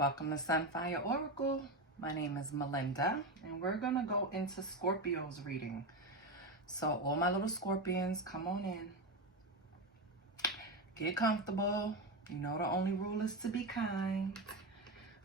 Welcome to Sunfire Oracle. My name is Melinda, and we're going to go into Scorpio's reading. So all my little Scorpions, come on in. Get comfortable. You know the only rule is to be kind.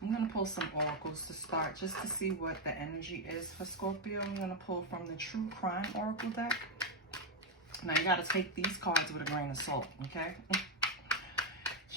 I'm going to pull some oracles to start just to see what the energy is for Scorpio. I'm going to pull from the True Crime Oracle deck. Now you got to take these cards with a grain of salt, okay?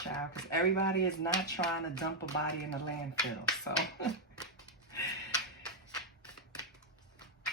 Child, because everybody is not trying to dump a body in the landfill, so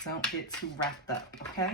don't get too wrapped up, okay?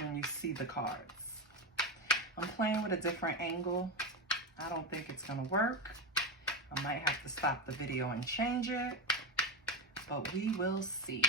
When you see the cards. I'm playing with a different angle. I don't think it's going to work. I might have to stop the video and change it, but we will see.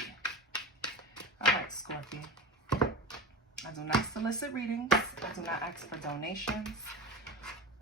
All right, Scorpio. I do not solicit readings. I do not ask for donations.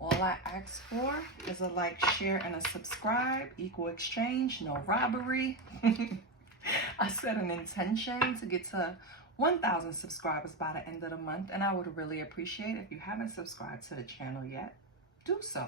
All I ask for is a like, share, and a subscribe. Equal exchange, no robbery. I set an intention to get to 1,000 subscribers by the end of the month, and I would really appreciate if you haven't subscribed to the channel yet, do so.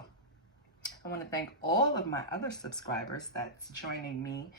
I want to thank all of my other subscribers that's joining me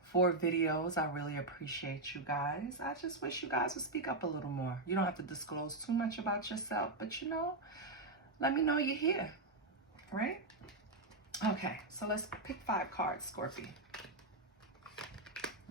for videos. I really appreciate you guys. I just wish you guys would speak up a little more. You don't have to disclose too much about yourself, but you know, let me know you're here, right? Okay, so let's pick 5 cards, Scorpio.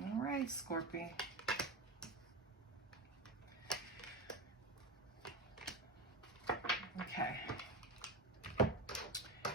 All right, Scorpio. Okay.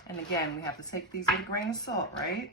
And again, we have to take these with a grain of salt, right?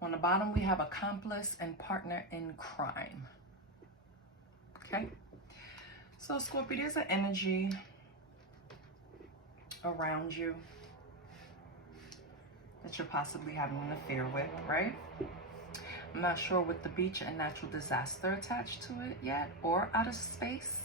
On the bottom, we have accomplice and partner in crime. Okay? So, Scorpio, there's an energy around you that you're possibly having an affair with, right? I'm not sure with the beach and natural disaster attached to it yet, or out of space,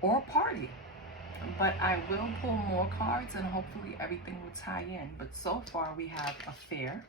or party. But I will pull more cards and hopefully everything will tie in. But so far we have affair,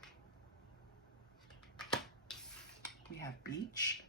we have beach,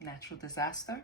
natural disaster,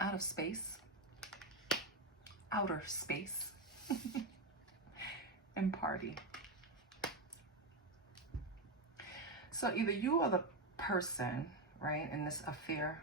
out of space, outer space, and party. So either you are the person, right, in this affair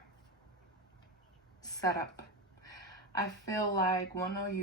setup. I feel like one of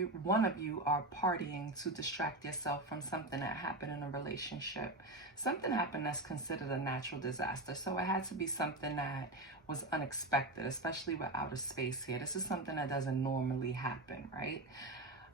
you are partying to distract yourself from something that happened in a relationship. Something happened that's considered a natural disaster. So it had to be something that was unexpected, especially with outer space here. This is something that doesn't normally happen, right?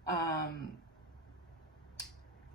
I'm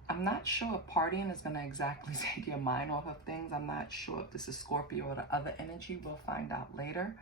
not sure if partying is going to exactly take your mind off of things. I'm not sure if this is Scorpio or the other energy. We'll find out later.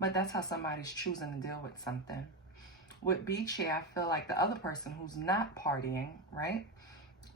But that's how somebody's choosing to deal with something. With beach here, I feel like the other person who's not partying, right?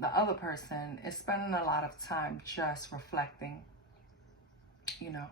The other person is spending a lot of time just reflecting, you know,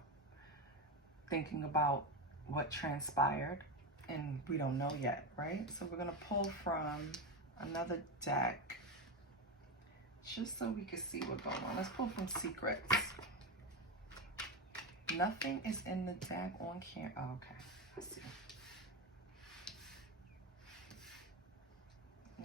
thinking about what transpired. And we don't know yet, right? So we're going to pull from another deck just so we can see what's going on. Let's pull from Secrets. Nothing is in the deck on camera. Oh, okay. I see.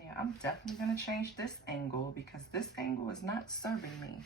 Yeah, I'm definitely going to change this angle because this angle is not serving me.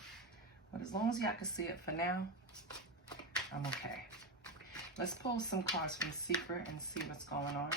But as long as y'all can see it for now, I'm okay. Let's pull some cards from Secret and see what's going on.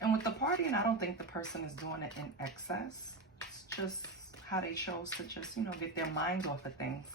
And with the partying, I don't think the person is doing it in excess. It's just how they chose to just, you know, get their minds off of things.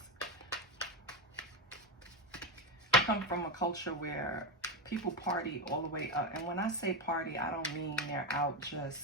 I come from a culture where people party all the way up. And when I say party, I don't mean they're out just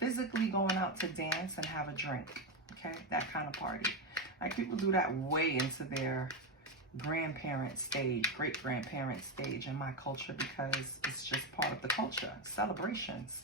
physically going out to dance and have a drink. Okay? That kind of party. Like people do that way into their grandparent stage, great-grandparent stage in my culture because it's just part of the culture, celebrations.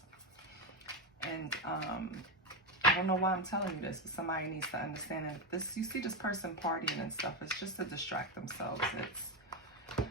And I don't know why I'm telling you this, but somebody needs to understand that if this, you see this person partying and stuff, it's just to distract themselves. It's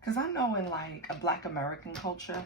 because I know in like a Black American culture,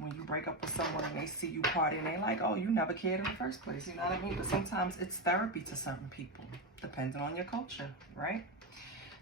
when you break up with someone and they see you partying, they like, oh, you never cared in the first place, you know what I mean? But sometimes it's therapy to certain people, depending on your culture, right?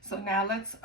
So now let's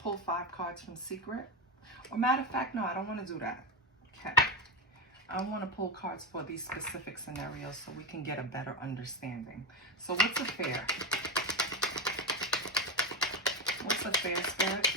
pull 5 cards from Secret. Or matter of fact, no, I don't want to do that. Okay. I want to pull cards for these specific scenarios so we can get a better understanding. So what's a fair? What's a fair, Spirit?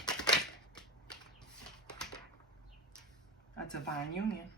A divine union.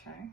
Okay.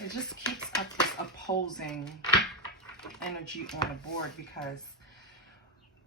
It just keeps up this opposing energy on the board because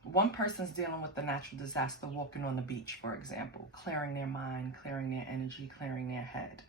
one person's dealing with the natural disaster, walking on the beach, for example, clearing their mind, clearing their energy, clearing their head.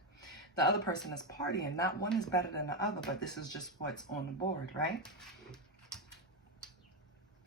The other person is partying. Not one is better than the other, but this is just what's on the board, right?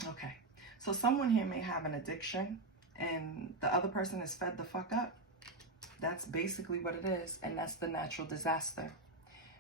Okay. So someone here may have an addiction and the other person is fed the fuck up. That's basically what it is, and that's the natural disaster.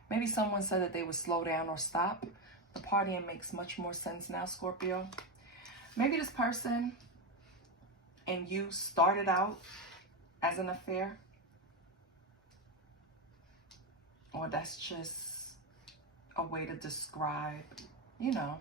Maybe someone said that they would slow down or stop. The partying makes much more sense now, Scorpio. Maybe this person and you started out as an affair. Or that's just a way to describe, you know,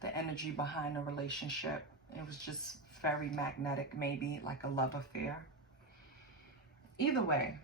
the energy behind a relationship. It was just very magnetic, maybe like a love affair. Either way,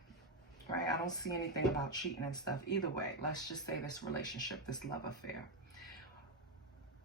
right? I don't see anything about cheating and stuff. Either way, let's just say this relationship, this love affair.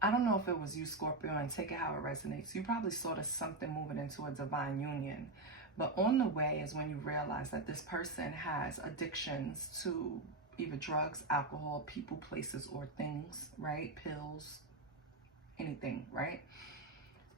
I don't know if it was you, Scorpio, and take it how it resonates. You probably saw something moving into a divine union. But on the way is when you realize that this person has addictions to either drugs, alcohol, people, places, or things, right? Pills, anything, right?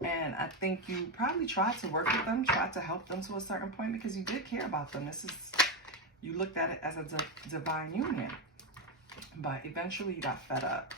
And I think you probably tried to work with them, tried to help them to a certain point because you did care about them. You looked at it as a divine union. But eventually you got fed up.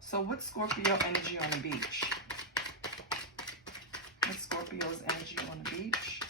So what's Scorpio energy on the beach? What's Scorpio's energy on the beach?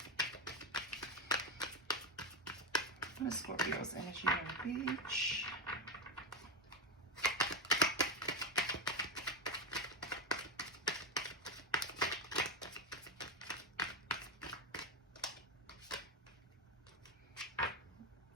What is Scorpio's energy on the beach?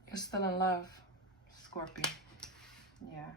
You're still in love, Scorpio. Yeah.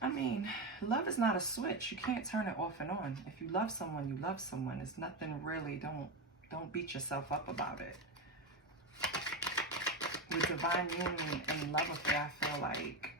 I mean, love is not a switch. You can't turn it off and on. If you love someone, you love someone. It's nothing really. Don't beat yourself up about it. With divine union and love affair, I feel like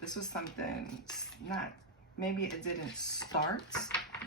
this was something not, maybe it didn't start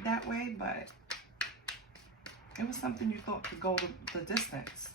that way, but it was something you thought could go the distance.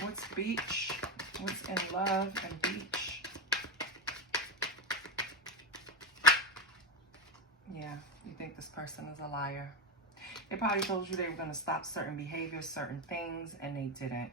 What's beach? What's in love and beach? Yeah, you think this person is a liar. They probably told you they were going to stop certain behaviors, certain things, and they didn't.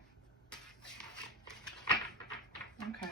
Okay.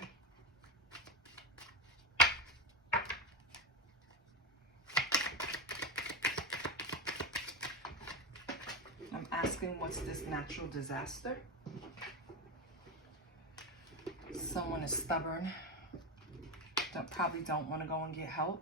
I'm asking, what's this natural disaster? Someone is stubborn. Probably don't want to go and get help.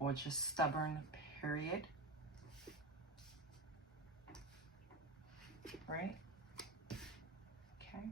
Or just stubborn, period. Right? Okay.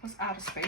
What's outer space?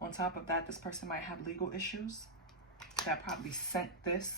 On top of that, this person might have legal issues. That probably sent this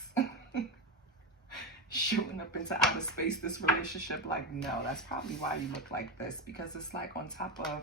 shooting up into outer space, this relationship. Like, no, that's probably why you look like this. Because it's like on top of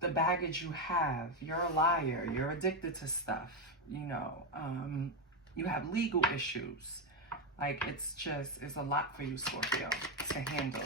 the baggage you have, you're a liar, you're addicted to stuff, you know, you have legal issues. Like, it's a lot for you, Scorpio, to handle.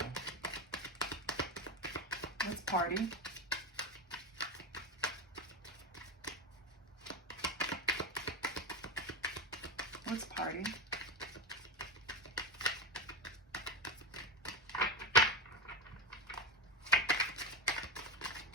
Let's party. Let's party.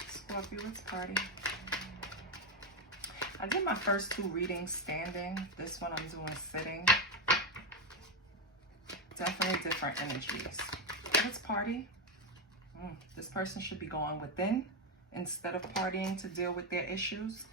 Scorpio, let's party. I did my first 2 readings standing. This one I'm doing sitting. Definitely different energies. Let's party. This person should be going within instead of partying to deal with their issues.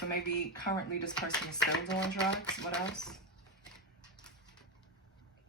So maybe currently this person is still doing drugs. What else?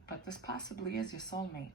But this possibly is your soulmate.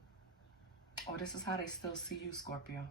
Or this is how they still see you, Scorpio.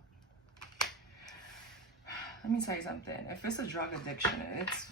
Let me tell you something. If it's a drug addiction, it's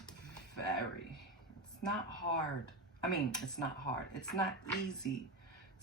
not hard. I mean, it's not hard. It's not easy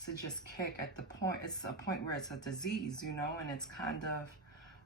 to just kick at the point. It's a point where it's a disease, you know, and it's kind of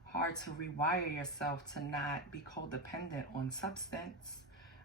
hard to rewire yourself to not be codependent on substance,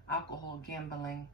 alcohol, gambling,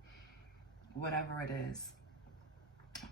whatever it is.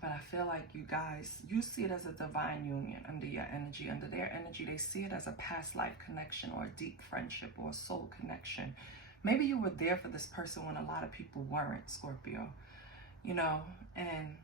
But I feel like you guys, you see it as a divine union under your energy. Under their energy, they see it as a past life connection or a deep friendship or a soul connection. Maybe you were there for this person when a lot of people weren't, Scorpio. You know, and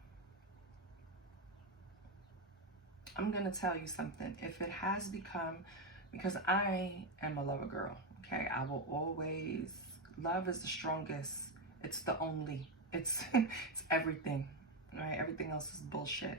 I'm going to tell you something. If it has become, because I am a lover girl, okay? I will always, love is the strongest. It's the only, it's everything. Right? Everything else is bullshit.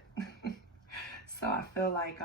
So I feel like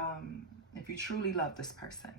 if you truly love this person,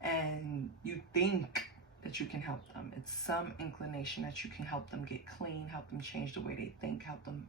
and you think that you can help them, it's some inclination that you can help them get clean, help them change the way they think, help them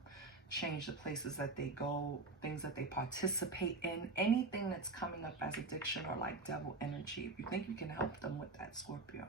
change the places that they go, things that they participate in, anything that's coming up as addiction or like devil energy. If you think you can help them with that, Scorpio,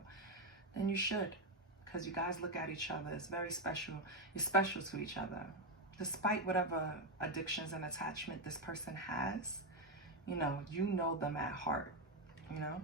then you should. Because you guys look at each other, it's very special. You're special to each other. Despite whatever addictions and attachment this person has, you know them at heart, you know?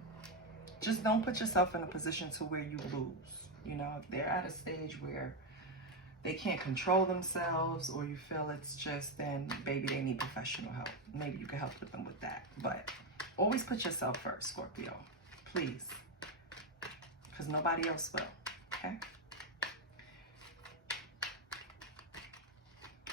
Just don't put yourself in a position to where you lose. You know, if they're at a stage where they can't control themselves or you feel it's just, then baby, they need professional help. Maybe you can help with them with that. But always put yourself first, Scorpio, please. Because nobody else will. Okay.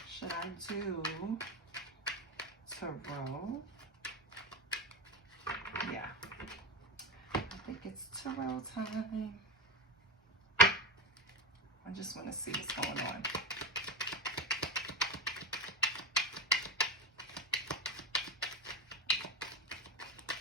Should I do tarot? Yeah. I think it's tarot time. I just want to see what's going on.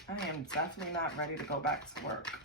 I am definitely not ready to go back to work.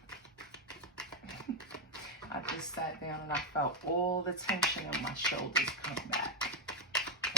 I just sat down and I felt all the tension in my shoulders come back.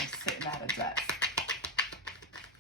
I'm sitting at a desk.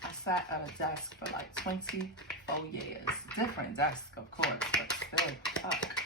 I sat at a desk for like 24 years. Different desk, of course, but still, fuck.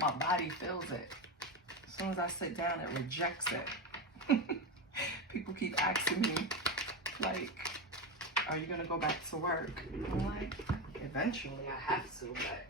My body feels it. As soon as I sit down, it rejects it. People keep asking me, like, are you gonna go back to work? I'm like, eventually I have to, but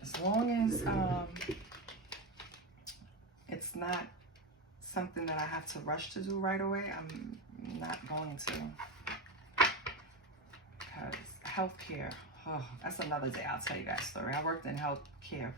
as long as it's not something that I have to rush to do right away, I'm not going to. Because healthcare, oh, that's another day. I'll tell you that story. I worked in healthcare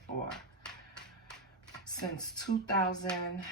since 2000.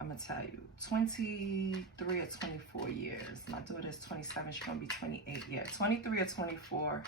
I'm gonna tell you, 23 or 24 years. My daughter's 27, she's gonna be 28 years. 23 or 24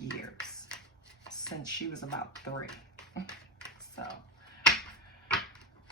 years since she was about 3. So,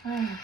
I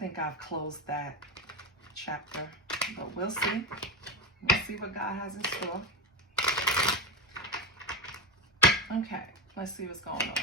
think I've closed that chapter, but we'll see. We'll see what God has in store. Okay, let's see what's going on.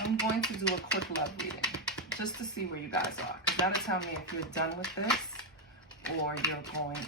I'm going to do a quick love reading, just to see where you guys are. Because that'll tell me if you're done with this or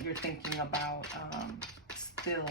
you're thinking about still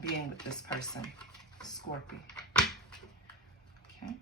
being with this person, Scorpio. Okay.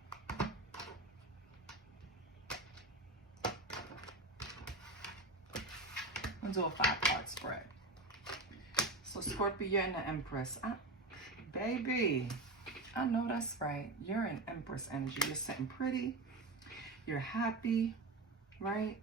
I'm gonna do a 5-part spread. So Scorpio, you're in the Empress. Baby, I know that's right. You're in Empress energy. You're sitting pretty. You're happy, right?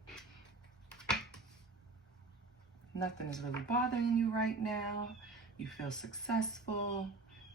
Nothing is really bothering you right now. You feel successful.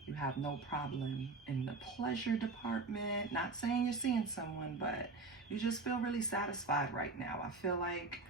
You have no problem in the pleasure department. Not saying you're seeing someone, but you just feel really satisfied right now. I feel like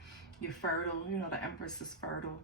you're fertile. You know, the Empress is fertile.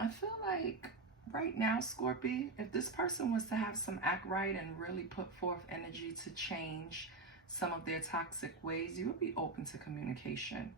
I feel like right now, Scorpio, if this person was to have some act right and really put forth energy to change some of their toxic ways, you would be open to communication,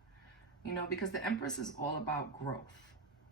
you know, because the Empress is all about growth,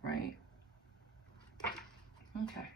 right? Okay.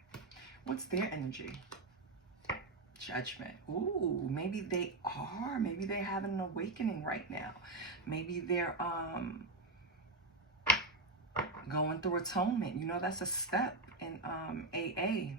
What's their energy? Judgment. Ooh, maybe they are. Maybe they have an awakening right now. Maybe they're going through atonement. You know, that's a step in AA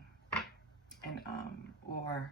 and or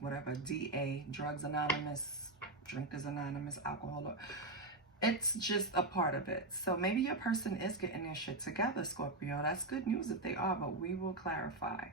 whatever, DA, Drugs Anonymous, Drinkers Anonymous, Alcohol. It's just a part of it. So maybe your person is getting their shit together, Scorpio. That's good news if they are, but we will clarify.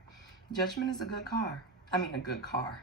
Judgment is a good card. I mean, a good card.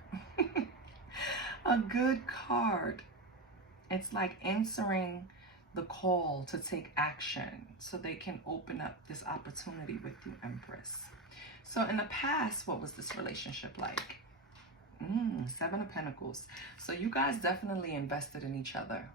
A good card. It's like answering the call to take action so they can open up this opportunity with you, Empress. So in the past, what was this relationship like? Seven of Pentacles. So you guys definitely invested in each other.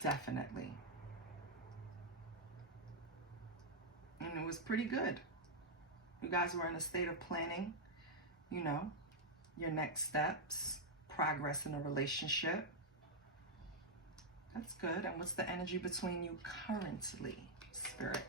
Definitely. And it was pretty good. You guys were in a state of planning, you know, your next steps, progress in a relationship. That's good. And what's the energy between you currently, Spirit?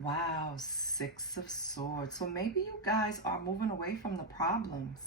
Wow, Six of Swords. So maybe you guys are moving away from the problems.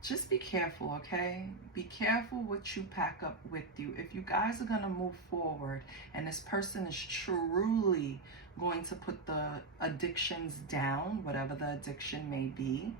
Just be careful, okay? Be careful what you pack up with you. If you guys are going to move forward and this person is truly going to put the addictions down, whatever the addiction may be,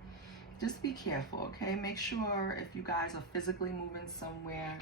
just be careful, okay? Make sure if you guys are physically moving somewhere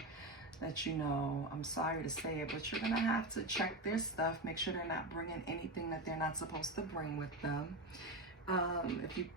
that, you know, I'm sorry to say it, but you're going to have to check their stuff. Make sure they're not bringing anything that they're not supposed to bring with them.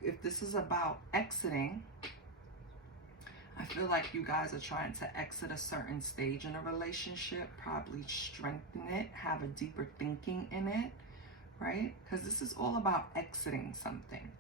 If this is about exiting, I feel like you guys are trying to exit a certain stage in a relationship, probably strengthen it, have a deeper thinking in it, right? Because this is all about exiting something,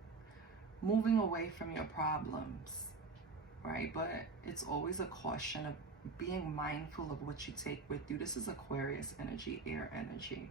moving away from your problems, right? But it's always a caution of being mindful of what you take with you. This is Aquarius energy, air energy.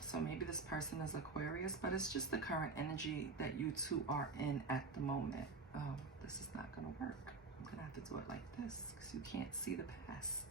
So maybe this person is Aquarius, but it's just the current energy that you two are in at the moment. Oh, this is not going to work. I'm going to have to do it like this because you can't see the past.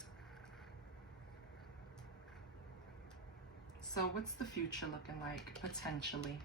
So what's the future looking like, potentially?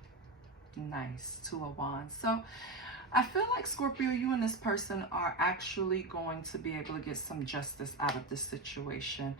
Nice. Two of Wands. So I feel like, Scorpio, you and this person are actually going to be able to get some justice out of this situation.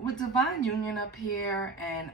With divine union up here and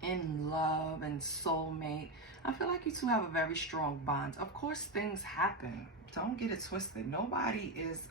in love and soulmate, I feel like you two have a very strong bond. Of course, things happen. Don't get it twisted. Nobody is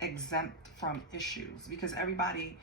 exempt from issues because everybody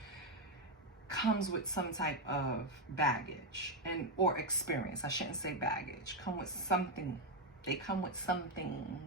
comes with some type of baggage and or experience. I shouldn't say baggage. Come with something. They come with something.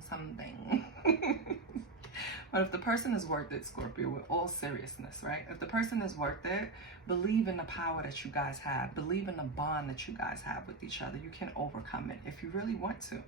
But if the person is worth it, Scorpio, with all seriousness, right? If the person is worth it, believe in the power that you guys have. Believe in the bond that you guys have with each other. You can overcome it if you really want to.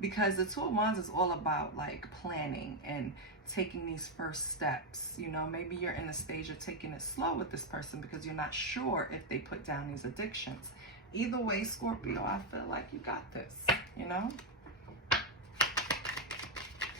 Because the Two of Wands is all about like planning and taking these first steps. You know, maybe you're in the stage of taking it slow with this person because you're not sure if they put down these addictions. Either way, Scorpio, I feel like you got this, you know?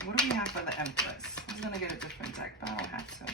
What do we have for the Empress? I'm going to get a different deck, but I don't have to.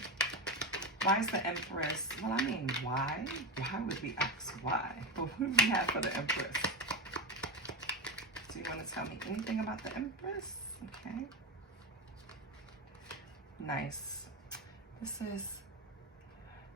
Why is the Empress? Well, I mean, why? Why would we ask why? But what do we have for the Empress? Do you want to tell me anything about the Empress? Okay. Nice. This is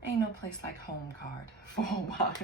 Ain't No Place Like Home card. 4 Wands.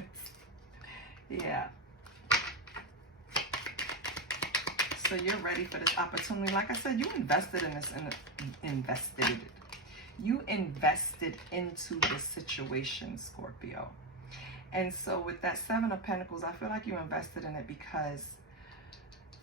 Yeah. So you're ready for this opportunity. Like I said, you invested in this, You invested into this situation, Scorpio. And so with that 7 of Pentacles, I feel like you invested in it because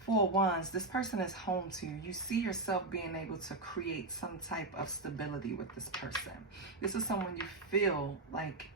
4 Wands, this person is home to you. You see yourself being able to create some type of stability with this person. This is someone you feel like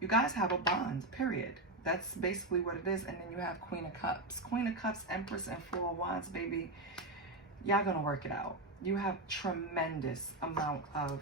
you guys have a bond, period. That's basically what it is. And then you have Queen of Cups. Queen of Cups, Empress, and 4 Wands, baby. Y'all gonna work it out. You have tremendous amount of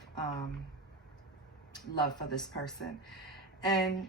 love for this person. And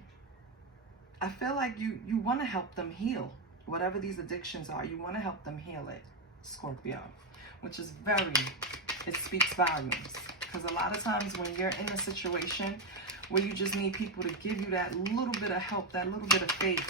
I feel like you want to help them heal. Whatever these addictions are, you want to help them heal it, Scorpio. Which is it speaks volumes. Because a lot of times when you're in a situation where you just need people to give you that little bit of help, that little bit of faith,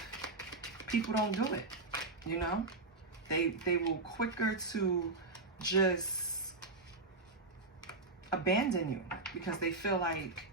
people don't do it, you know? They will quicker to just abandon you because they feel like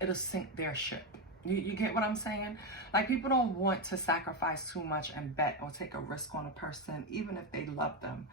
it'll sink their ship. You get what I'm saying? Like, people don't want to sacrifice too much and bet or take a risk on a person, even if they love them,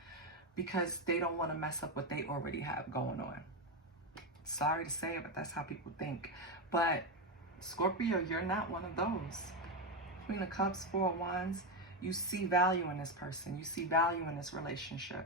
because they don't want to mess up what they already have going on. Sorry to say it, but that's how people think. But Scorpio, you're not one of those. Queen of Cups, Four of Wands, you see value in this person. You see value in this relationship.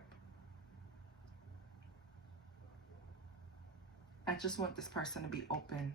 I just want this person to be open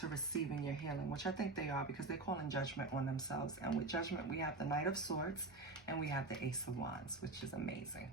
to receiving your healing, which I think they are, because they're calling judgment on themselves. And with judgment, we have the Knight of Swords and we have the Ace of Wands, which is amazing,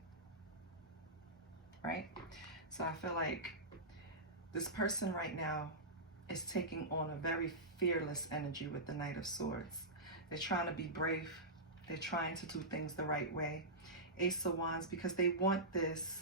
right? So I feel like this person right now is taking on a very fearless energy with the Knight of Swords. They're trying to be brave. They're trying to do things the right way. Ace of Wands, because they want this,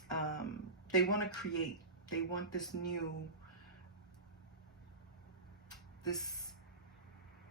they want to create, they want this new,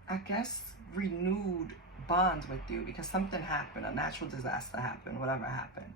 I guess, renewed bond with you, because something happened, a natural disaster happened, whatever happened,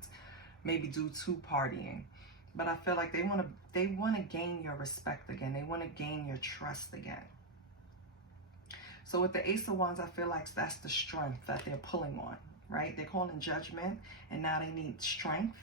maybe due to partying. But I feel like they want to gain your respect again. They want to gain your trust again. So with the Ace of Wands, I feel like that's the strength that they're pulling on, right? They're calling judgment, and now they need strength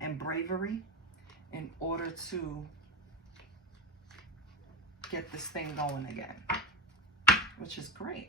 and bravery in order to get this thing going again, which is great.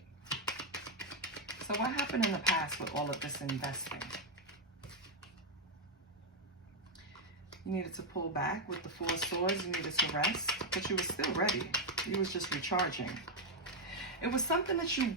So what happened in the past with all of this investing? You needed to pull back with the Four of Swords. You needed to rest, but you were still ready. You was just recharging. It was something that you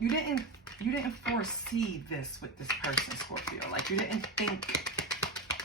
didn't foresee this with this person, Scorpio. Like, you didn't think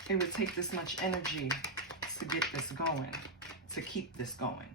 it would take this much energy to get this going, to keep this going.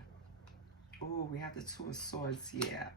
Oh, we have the Two of Swords, yeah,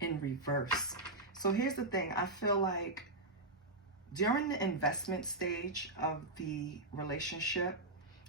in reverse. So here's the thing. I feel like during the investment stage of the relationship,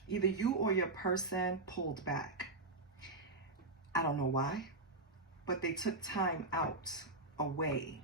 either you or your person pulled back. I don't know why, but they took time out, away,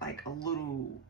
like a little.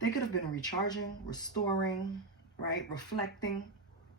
They could have been recharging, restoring, right? Reflecting.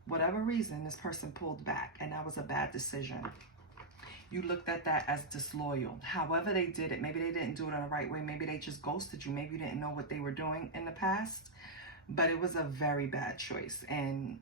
Whatever reason, this person pulled back, and that was a bad decision. You looked at that as disloyal. However they did it, maybe they didn't do it in the right way. Maybe they just ghosted you. Maybe you didn't know what they were doing in the past, but it was a very bad choice. And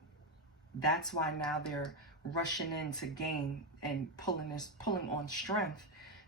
that's why now they're rushing in to gain and pulling on strength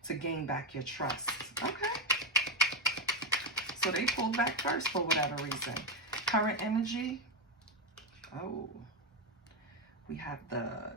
to gain back your trust. Okay. So they pulled back first for whatever reason. Current energy. Oh, we have the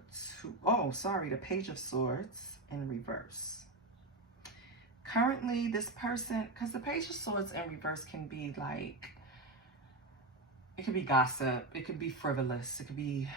Page of Swords in reverse. Currently, this person, because the Page of Swords in reverse can be like, it could be gossip, it could be frivolous, it could be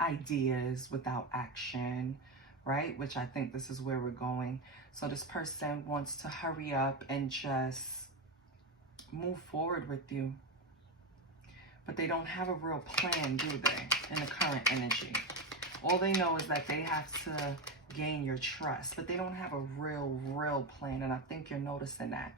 ideas without action, right? Which I think this is where we're going. So this person wants to hurry up and just move forward with you. But they don't have a real plan, do they, in the current energy? All they know is that they have to gain your trust, but they don't have a real plan, and I think you're noticing that.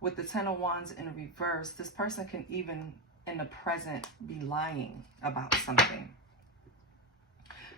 With the Ten of Wands in reverse, this person can even, in the present, be lying about something.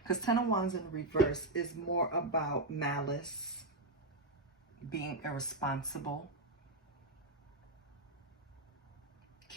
Because Ten of Wands in reverse is more about malice, being irresponsible,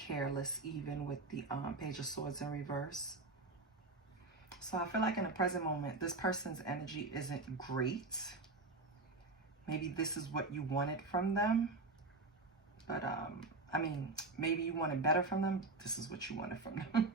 careless, even with the Page of Swords in reverse. So I feel like in the present moment, this person's energy isn't great. Maybe this is what you wanted from them. But, I mean, maybe you wanted better from them. This is what you wanted from them.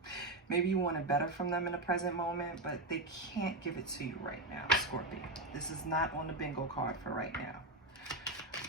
Maybe you wanted better from them in the present moment, but they can't give it to you right now, Scorpio. This is not on the bingo card for right now.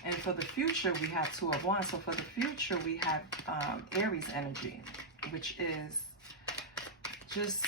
And for the future, we have Two of Wands. So for the future, we have Aries energy, which is just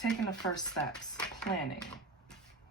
taking the first steps, planning,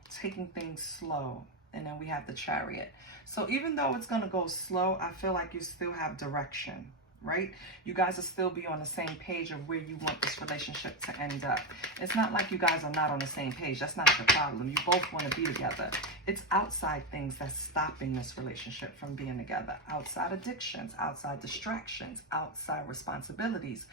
taking things slow. And then we have the Chariot. So even though it's going to go slow, I feel like you still have direction, right? You guys will still be on the same page of where you want this relationship to end up. It's not like you guys are not on the same page. That's not the problem. You both want to be together. It's outside things that's stopping this relationship from being together. Outside addictions, outside distractions, outside responsibilities.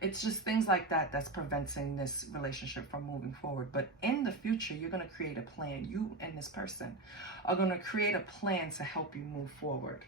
It's just things like that that's preventing this relationship from moving forward. But in the future, you're going to create a plan. You and this person are going to create a plan to help you move forward.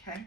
Okay?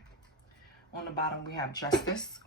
On the bottom, we have Justice.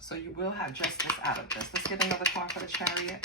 So you will have justice out of this. Let's get another card for the Chariot.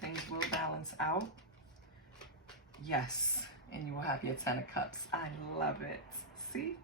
Things will balance out. Yes. And you will have your Ten of Cups. I love it. See?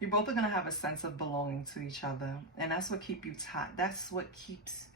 You both are going to have a sense of belonging to each other. And that's what keeps you tied. That's what keeps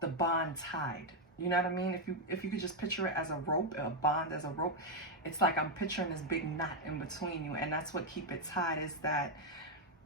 the bond tied. You know what I mean? If you could just picture it as a rope, a bond as a rope, it's like I'm picturing this big knot in between you. And that's what keeps it tied, is that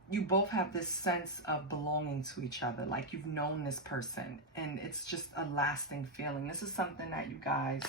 you both have this sense of belonging to each other. Like you've known this person. And it's just a lasting feeling. This is something that you guys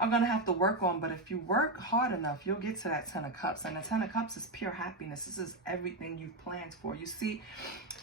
are going to have to work on. But if you work hard enough, you'll get to that Ten of Cups. And the Ten of Cups is pure happiness. This is everything you've planned for. You see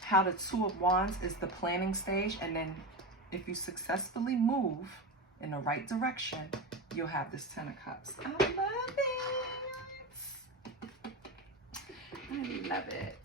how the Two of Wands is the planning stage. And then if you successfully move in the right direction, you'll have this Ten of Cups. I love it. I love it.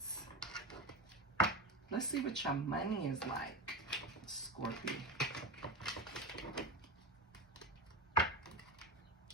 Let's see what your money is like, Scorpio.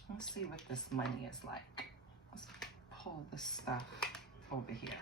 Let's see what this money is like. Let's pull this stuff over here.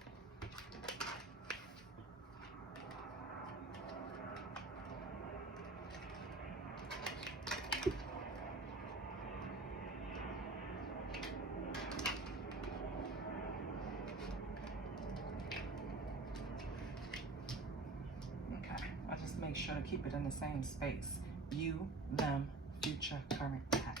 Make sure to keep it in the same space. You, them, future, current, past.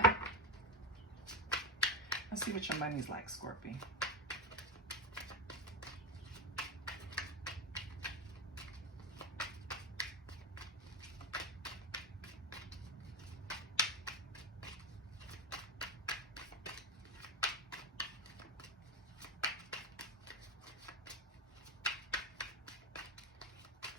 Okay. Let's see what your money's like, Scorpio.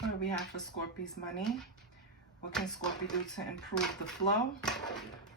What do we have for Scorpio's money? What can Scorpio do to improve the flow?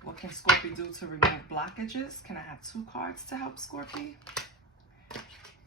What can Scorpio do to remove blockages? Can I have two cards to help Scorpio?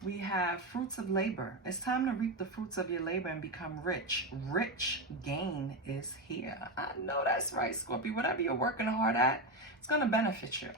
We have fruits of labor. It's time to reap the fruits of your labor and become rich. Rich gain is here. I know that's right, Scorpio. Whatever you're working hard at, it's going to benefit you.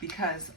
Because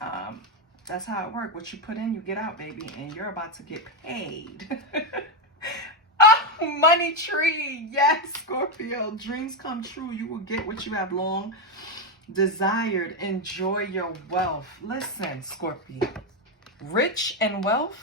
that's how it works. What you put in, you get out, baby. And you're about to get paid. Money tree. Yes, Scorpio. Dreams come true. You will get what you have long desired. Enjoy your wealth. Listen, Scorpio. Rich and wealth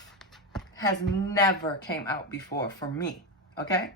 has never came out before for me. Okay?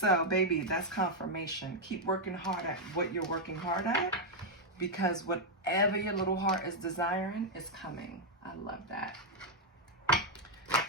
So, baby, that's confirmation. Keep working hard at what you're working hard at. Because whatever your little heart is desiring is coming. I love that.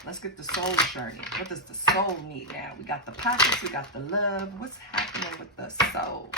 Let's get the soul journey. What does the soul need now? We got the pockets, we got the love. What's happening with the soul?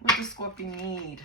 What does Scorpio need?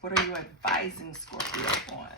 What are you advising Scorpio on?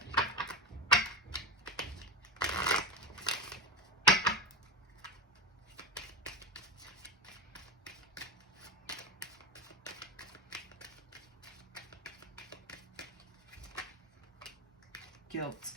Guilt.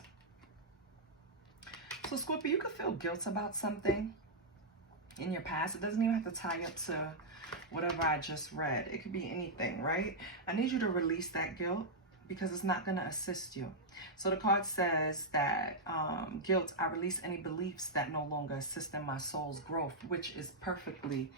So Scorpio, you could feel guilt about something in your past. It doesn't even have to tie up to whatever I just read. It could be anything, right? I need you to release that guilt because it's not going to assist you. So the card says that guilt, I release any beliefs that no longer assist in my soul's growth, which is perfectly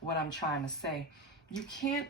what I'm trying to say. You can't,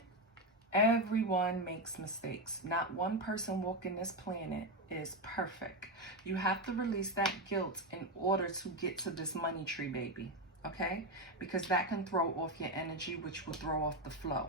everyone makes mistakes. Not one person walking this planet is perfect. You have to release that guilt in order to get to this money tree, baby. Okay? Because that can throw off your energy, which will throw off the flow.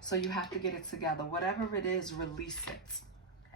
So you have to get it together. Whatever it is, release it.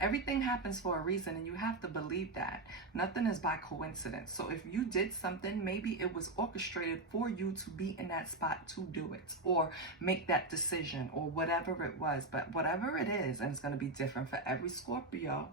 Everything happens for a reason, and you have to believe that. Nothing is by coincidence. So if you did something, maybe it was orchestrated for you to be in that spot to do it, or make that decision, or whatever it was. But whatever it is, and it's going to be different for every Scorpio,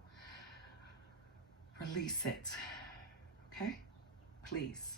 release it. Okay? Please.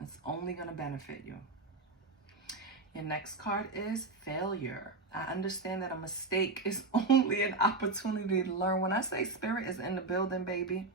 It's only going to benefit you. Your next card is failure. I understand that a mistake is only an opportunity to learn. When I say spirit is in the building, baby,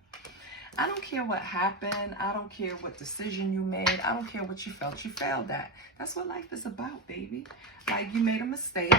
I don't care what happened. I don't care what decision you made. I don't care what you felt you failed at. That's what life is about, baby. Like, you made a mistake.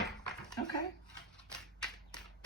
Okay.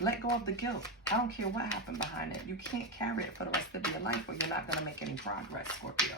Let go of the guilt. I don't care what happened behind it. You can't carry it for the rest of your life, or you're not going to make any progress, Scorpio.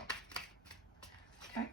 Okay?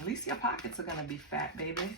At least your pockets are going to be fat, baby.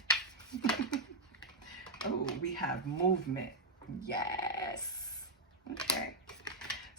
Oh, we have movement. Yes. Okay.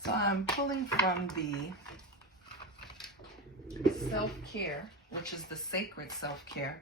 So I'm pulling from the self-care, which is the sacred self-care,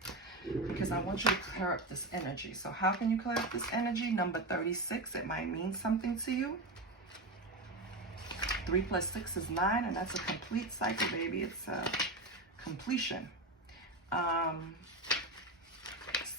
because I want you to clear up this energy. So how can you clear up this energy? Number 36, it might mean something to you. 3 plus 6 is 9, and that's a complete cycle, baby. It's a completion.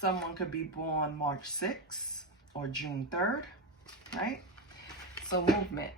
Someone could be born March 6th or June 3rd, right? So movement.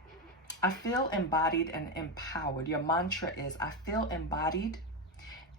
I feel embodied and empowered. Your mantra is, I feel embodied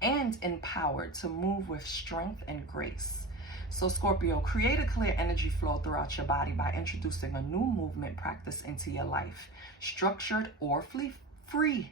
and empowered to move with strength and grace. So Scorpio, create a clear energy flow throughout your body by introducing a new movement practice into your life. Structured or free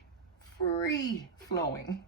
flowing.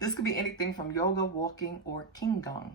This could be anything from yoga, walking, or qigong,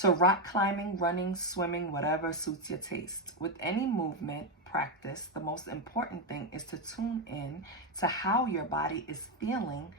to rock climbing, running, swimming, whatever suits your taste. With any movement practice, the most important thing is to tune in to how your body is feeling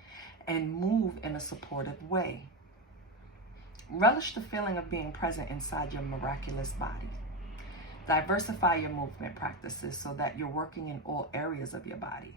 and move in a supportive way. Relish the feeling of being present inside your miraculous body. Diversify your movement practices so that you're working in all areas of your body.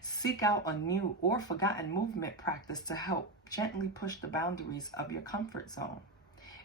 Seek out a new or forgotten movement practice to help gently push the boundaries of your comfort zone.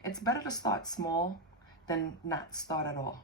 It's better to start small than not start at all.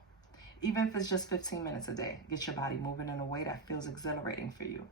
Even if it's just 15 minutes a day, get your body moving in a way that feels exhilarating for you.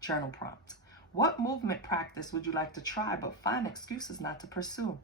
Journal prompt. What movement practice would you like to try but find excuses not to pursue?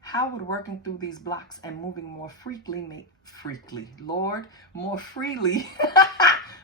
How would working through these blocks and moving more freely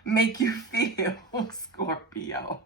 make you feel, Scorpio?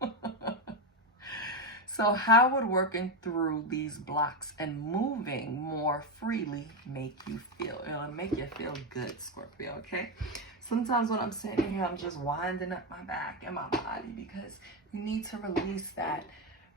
So how would working through these blocks and moving more freely make you feel? It'll make you feel good, Scorpio, okay? Sometimes when I'm sitting here, I'm just winding up my back and my body because you need to release that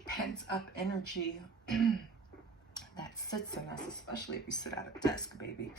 pent up energy that sits in us, especially if you sit at a desk, baby.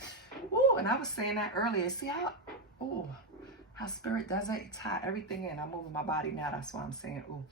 Ooh, and I was saying that earlier. See how spirit does it? It tie everything in. I'm moving my body now. That's why I'm saying, ooh.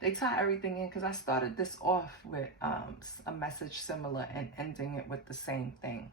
They tie everything in because I started this off with a message similar and ending it with the same thing.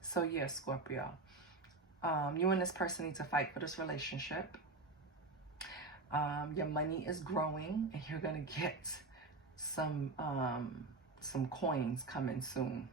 So yeah, Scorpio, you and this person need to fight for this relationship. Your money is growing, and you're gonna get some coins coming soon.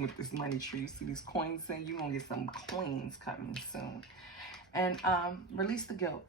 With this money tree, you see these coins saying you're gonna get some coins coming soon. And release the guilt.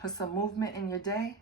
Put some movement in your day.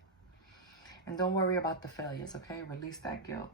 And don't worry about the failures, okay? Release that guilt.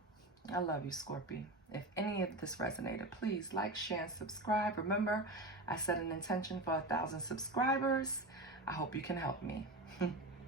I love you, Scorpio. If any of this resonated, please like, share, and subscribe. Remember, I set an intention for 1,000 subscribers. I hope you can help me.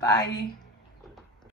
Bye.